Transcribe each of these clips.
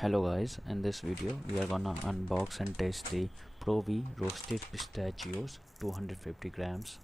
Hello guys, in this video we are gonna unbox and test the PROV roasted pistachios 250 grams.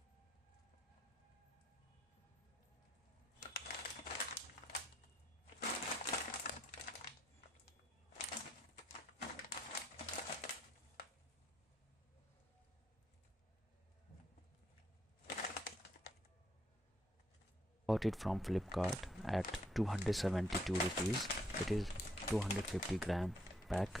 Bought it from Flipkart at 272 rupees. It is 250-gram pack.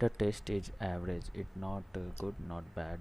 The taste is average. It's not good, not bad.